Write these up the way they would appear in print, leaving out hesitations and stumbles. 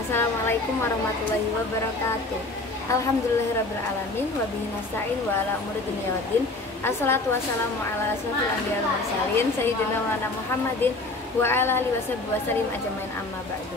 Assalamualaikum warahmatullahi wabarakatuh. Alhamdulillahirrabbilalamin. Wabihi nasta'in wa ala umuri dunya waddin. Assalatu wassalamu ala asyrofil anbiya'i wal mursalin sayyidina maulana Muhammadin wa ala alihi wasallim ajmain, amma ba'du.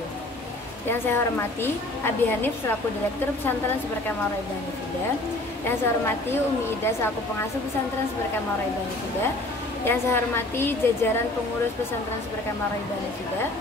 Yang saya hormati Abi Hanif selaku Direktur Pesantren Seberkah Mawaribah Hanifida. Yang saya hormati Umi Ida selaku Pengasuh Pesantren Seberkah Mawaribah Hanifida. Yang saya hormati jajaran pengurus Pesantren Seberkah Mawaribah Hanifida.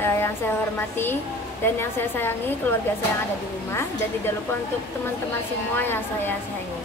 Yang saya hormati dan yang saya sayangi keluarga saya yang ada di rumah, dan tidak lupa untuk teman-teman semua yang saya sayangi.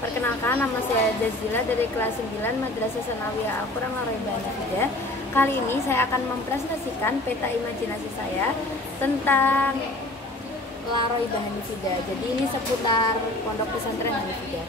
Perkenalkan, nama saya Jazila dari kelas 9 Madrasah Sanawiyah Al-Quran Mawaribah Hanifida. Kali ini saya akan mempresentasikan peta imajinasi saya tentang Laroibah Hanifida. Jadi ini seputar pondok pesantren Hanifida.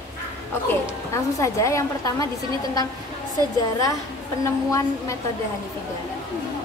Oke, langsung saja. Yang pertama di sini tentang sejarah penemuan metode Hanifida.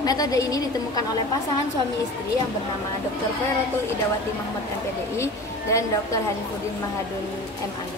Metode ini ditemukan oleh pasangan suami istri yang bernama Dr. Khairatul Idawati Mahmud MPDI dan Dr. Hanifuddin Mahadun MAG,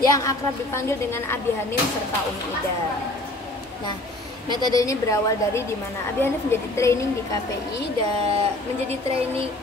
yang akrab dipanggil dengan Abi Hanif serta Umi Ida. Nah, metode ini berawal dari dimana Abi Hanif menjadi training di KPI dan menjadi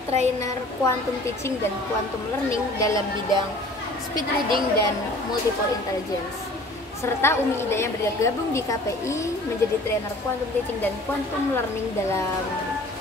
trainer quantum teaching dan quantum learning dalam bidang speed reading dan multiple intelligence. Serta Umi Ida yang bergabung di KPI menjadi trainer quantum teaching dan quantum learning dalam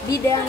bidang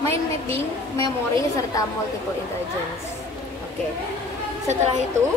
mind mapping, memory, serta multiple intelligence. Oke. Setelah itu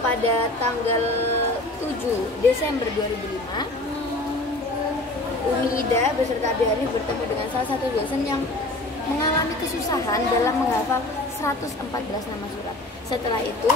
pada tanggal 7 Desember 2005, Umi Ida beserta Abi Hanif bertemu dengan salah satu dosen yang mengalami kesusahan dalam menghafal 114 nama surat. Setelah itu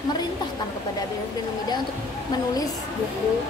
memerintahkan kepada Abi Hanif dan Umi Ida untuk menulis buku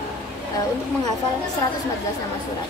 untuk menghafal 114 nama surat.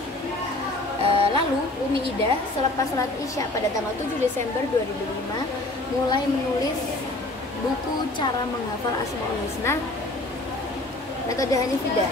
Lalu Umi Ida selepas salat Isya pada tanggal 7 Desember 2005 mulai menulis buku cara menghafal Asmaul Husna metode Hanifida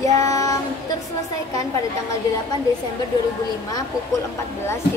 yang terselesaikan pada tanggal 8 Desember 2005 pukul 14.00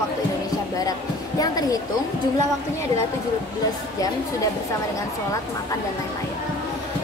waktu Indonesia Barat. Yang terhitung jumlah waktunya adalah 17 jam, sudah bersama dengan sholat, makan, dan lain-lain.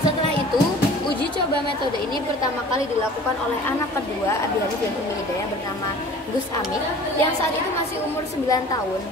Setelah itu, uji coba metode ini pertama kali dilakukan oleh anak kedua Abi Hanif dan Umi Ida yang bernama Gus Amit, yang saat itu masih umur 9 tahun.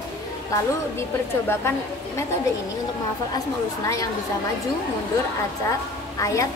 Lalu dipercobakan metode ini untuk menghafal Asmaul Husna yang bisa maju, mundur, ayat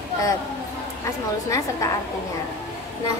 Asmaul Husna serta artinya. Nah,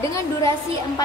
dengan durasi 45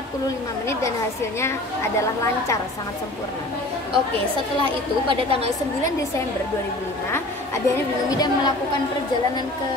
menit dan hasilnya adalah lancar, sangat sempurna. Oke, setelah itu pada tanggal 9 Desember 2005, Abi Hanif dan Umi Ida melakukan perjalanan ke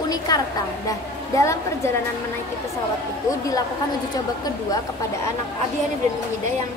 Unikarta. Nah, dalam perjalanan menaiki pesawat itu dilakukan uji coba kedua kepada anak Abi Hanif dan Umi Ida yang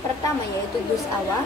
pertama, yaitu Gus Awah,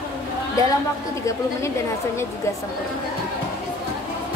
dalam waktu 30 menit dan hasilnya juga sempurna.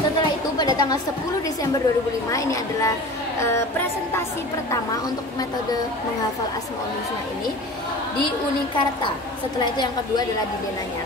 Setelah itu pada tanggal 10 Desember 2005 ini adalah presentasi pertama untuk metode menghafal Asmaul Husna ini di Unikarta. Setelah itu yang kedua adalah di Denanyar.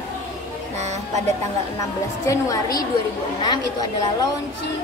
Nah, pada tanggal 16 Januari 2006 itu adalah launching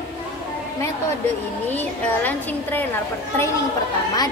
metode ini, launching training pertama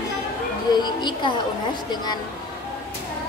di IKH UNAS dengan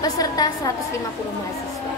peserta 150 mahasiswa.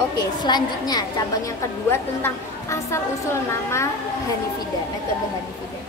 Oke, selanjutnya cabang yang kedua tentang asal-usul nama Hanifida, metode Hanifida.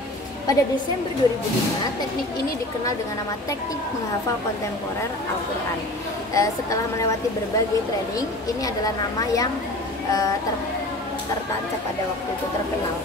Pada Desember 2005, teknik ini dikenal dengan nama teknik menghafal kontemporer Al-Quran. Setelah melewati berbagai training, ini adalah nama yang tertancap pada waktu itu, terkenal.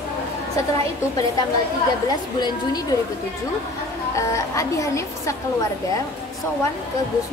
Setelah itu, pada tanggal 13 bulan Juni 2007, Abi Hanif sekeluarga sowan ke Gus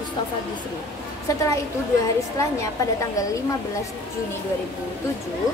Mustafa Bisri. Setelah itu, 2 hari setelahnya, pada tanggal 15 Juni 2007,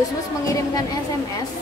Gus Mus mengirimkan SMS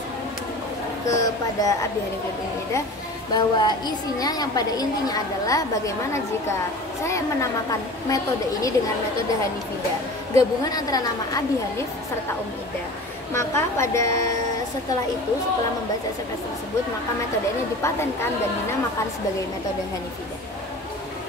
kepada Abi Hanif dan Umi Ida bahwa isinya yang pada intinya adalah bagaimana jika saya menamakan metode ini dengan metode Hanifida, gabungan antara nama Abi Hanif serta Umi Ida. Maka setelah membaca SMS tersebut, maka metode ini dipatenkan dan dinamakan sebagai metode Hanifida.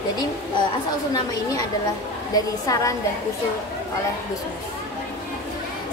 Jadi asal-usul nama ini adalah dari saran dan usul oleh Gus Mus.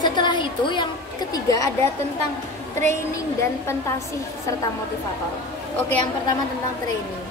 Setelah itu yang ketiga ada tentang training dan pentasih serta motivator. Oke, yang pertama tentang training.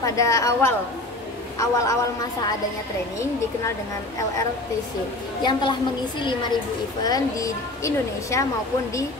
Pada awal masa adanya training dikenal dengan LRTC yang telah mengisi 5.000 event di Indonesia maupun di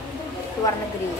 luar negeri.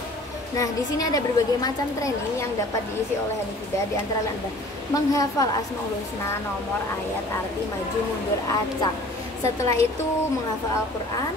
Nah, di sini ada berbagai macam training yang dapat diisi oleh Hanifida, di antara lain adalah menghafal Asmaul Husna, nomor, ayat, arti, maju, mundur, acak. Setelah itu menghafal Al-Quran,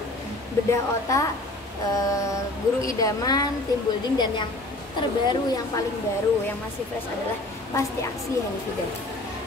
bedah otak, guru idaman, team building, dan yang terbaru, yang paling baru, yang masih fresh adalah pasti aksi Hanifida.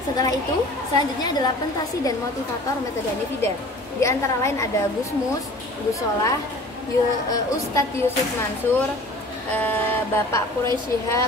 Setelah itu, selanjutnya adalah pentasi dan motivator metode Hanifida. Di antara lain ada Gus Mus, Gus Solah, Ustadz Yusuf Mansur, Bapak Quraisy Shihab,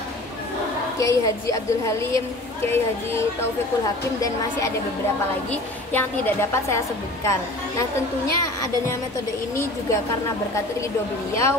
Kiai Haji Abdul Halim, Kiai Haji Taufikul Hakim, dan masih ada beberapa lagi yang tidak dapat saya sebutkan. Nah, tentunya adanya metode ini juga karena berkat ridho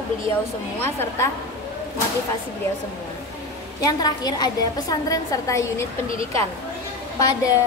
beliau semua, serta motivasi beliau semua. Yang terakhir ada pesantren serta unit pendidikan. Pada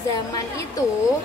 zaman itu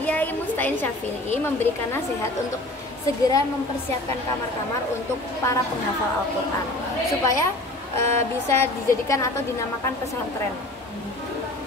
Kiai Mustain Syafi'i memberikan nasihat untuk segera mempersiapkan kamar-kamar untuk para penghafal Al-Quran supaya bisa dijadikan atau dinamakan pesantren.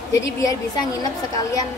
Jadi biar bisa nginep sekalian.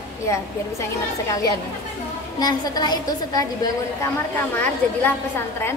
Nah, setelah dibangun kamar-kamar, jadilah pesantren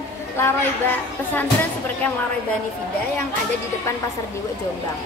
pesantren Supercamp Laroiba Hanifida yang ada di depan Pasar Dewa, Jombang.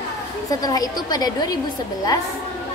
Setelah itu pada 2011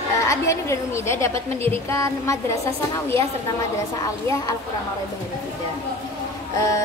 Abi Hanif dan Umida dapat mendirikan Madrasah Sanawiyah serta Madrasah Aliyah Al-Quran Laroiba Hanifida.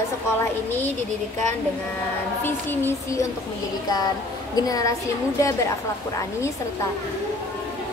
Sekolah ini didirikan dengan visi misi untuk menjadikan generasi muda berakhlak Qurani serta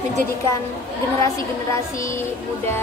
menjadikan generasi muda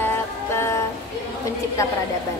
pencipta peradaban.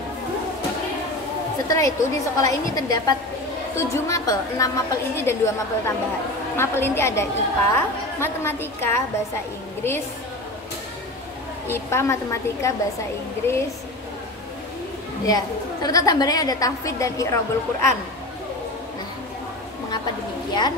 Setelah itu di sekolah ini terdapat 7 mapel, 6 mapel inti dan 2 mapel tambahan. Mapel inti ada IPA, Matematika, Bahasa Inggris, ya, serta tambahannya ada tahfidz dan i'rabul Quran. Nah, mengapa demikian?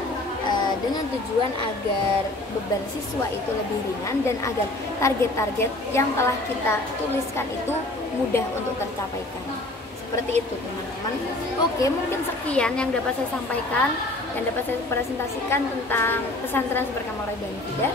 Dengan tujuan agar beban siswa itu lebih ringan dan agar target-target yang telah kita tuliskan itu mudah untuk tercapaikan. Seperti itu, teman-teman. Oke, mungkin sekian yang dapat saya sampaikan dan dapat saya presentasikan tentang pesantren Supercamp Laroiba Hanifida.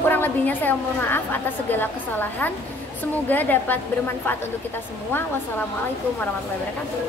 Kurang lebihnya saya mohon maaf atas segala kesalahan. Semoga dapat bermanfaat untuk kita semua. Wassalamualaikum warahmatullahi wabarakatuh.